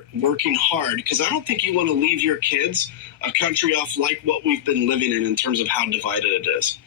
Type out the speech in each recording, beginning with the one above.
together, working hard, because I don't think you want to leave your kids a country off like what we've been living in terms of how divided it is.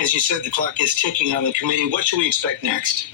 As you said, the clock is ticking on the committee. What should we expect next?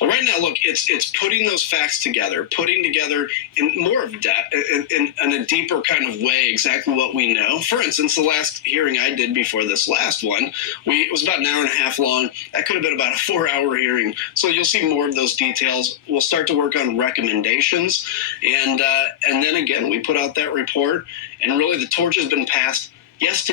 Well, right now, look, it's putting those facts together, putting together in more of depth, in a deeper kind of way, exactly what we know. For instance, the last hearing I did before this last one, it was about an hour and a half long. That could have been about a 4-hour hearing. So you'll see more of those details. We'll start to work on recommendations, and then again, we put out that report, and really the torch has been passed, yes, to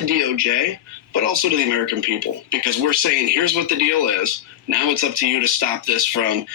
DOJ, but also to the American people, because we're saying, here's what the deal is. Now it's up to you to stop this from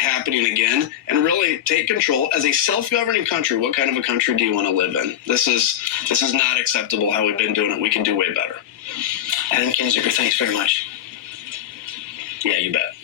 happening again and really take control as a self-governing country. What kind of a country do you want to live in? This is not acceptable how we've been doing it. We can do way better. Adam Kinzinger, thanks very much. Yeah, you bet.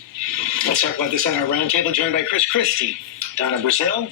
Let's talk about this on our roundtable, joined by Chris Christie, Donna Brazil,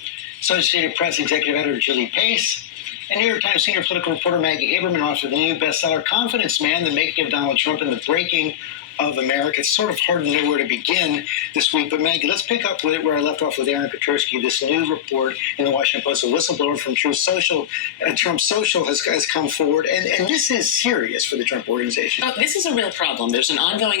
Associated Press Executive Editor Julie Pace, and New York Times senior political reporter Maggie Haberman, author of the new bestseller Confidence Man, The Making of Donald Trump and the Breaking of America. It's sort of hard to know where to begin this week, but Maggie, let's pick up with it where I left off with Aaron Katersky. This new report in the Washington Post, a whistleblower from Truth Social, Trump Social has come forward, and this is serious for the Trump organization. Oh, this is a real problem. There's an ongoing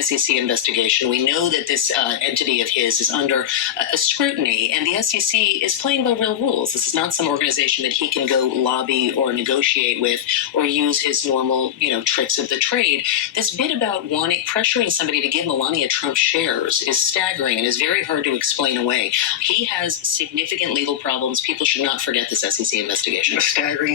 SEC investigation. We know that this entity of his is under a scrutiny, and the SEC is playing by real rules. This is not some organization that he can go lobby or negotiate with or use his normal, tricks of the trade. This bit about pressuring somebody to give Melania Trump shares is staggering and is very hard to explain away. He has significant legal problems. People should not forget this SEC investigation. Staggering,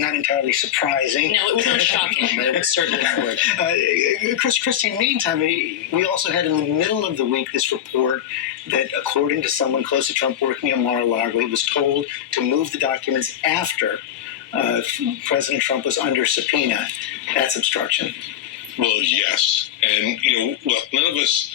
not entirely surprising. No, it was not shocking, but it was certainly important. Chris Christie, in the meantime, we also had in the middle of the week this report that, according to someone close to Trump working at Mar-a-Lago, he was told to move the documents after President Trump was under subpoena. That's obstruction. Well, yes. And, look, none of us,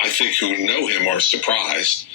I think, who know him are surprised.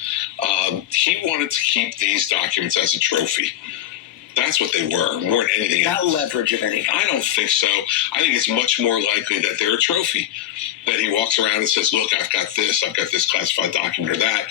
He wanted to keep these documents as a trophy. That's what they were, more than anything else. Not leverage of anything. I don't think so. I think it's much more likely that they're a trophy, that he walks around and says, look, I've got this classified document or that.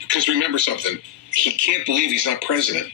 Because remember something, he can't believe he's not president.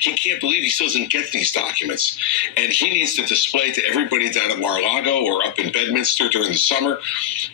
He can't believe he still doesn't get these documents. And he needs to display to everybody down at Mar-a-Lago or up in Bedminster during the summer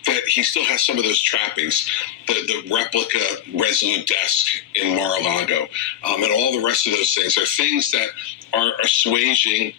that he still has some of those trappings, the replica Resolute desk in Mar-a-Lago, and all the rest of those things are things that are assuaging,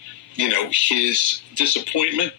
his disappointment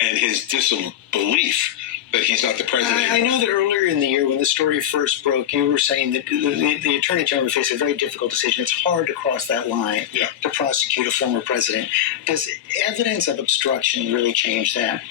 and his disbelief that he's not the president. I know that earlier in the year when the story first broke, you were saying that the Attorney General faced a very difficult decision. It's hard to cross that line to prosecute a former president. Does evidence of obstruction really change that?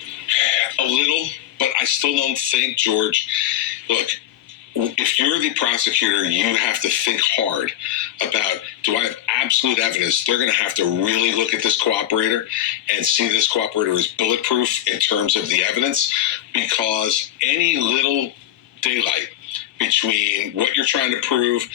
A little, but I still don't think, George, look, if you're the prosecutor, you have to think hard about, do I have absolute evidence? They're going to have to really look at this cooperator and see this cooperator as bulletproof in terms of the evidence, because any little daylight between what you're trying to prove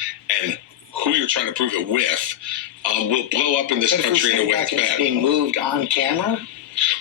and who you're trying to prove it with will blow up in this country in a way that's bad. Being moved on camera?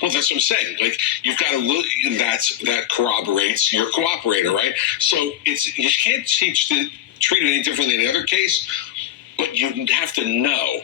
Well, that's what I'm saying. Like, you've got to look, that corroborates your cooperator, right? So you can't treat it any different than any other case, but you have to know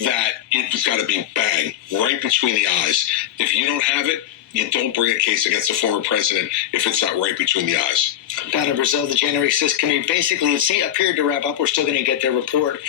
that it's got to be bang, right between the eyes. If you don't have it, you don't bring a case against a former president if it's not right between the eyes. Donna Brazil, the January 6th committee, basically appeared to wrap up. We're still going to get their report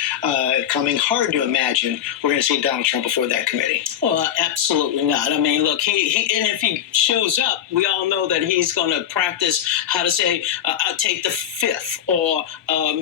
coming. Hard to imagine we're going to see Donald Trump before that committee. Well, absolutely not. I mean, look, he and if he shows up, we all know that he's going to practice how to say, I'll take the fifth, or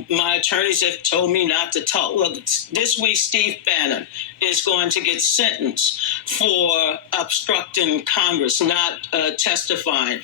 my attorneys have told me not to talk. Look, this week, Steve Bannon is going to get sentenced for obstructing Congress, not testifying.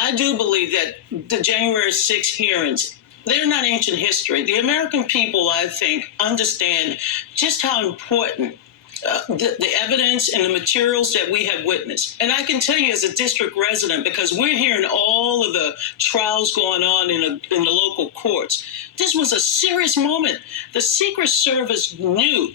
I do believe that the January 6th hearings, they're not ancient history. The American people, I think, understand just how important the evidence and the materials that we have witnessed. And I can tell you as a district resident, because we're hearing all of the trials going on in the local courts, this was a serious moment. The Secret Service knew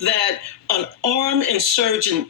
that an armed insurgency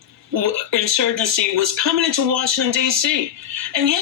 was coming into Washington, D.C., and yet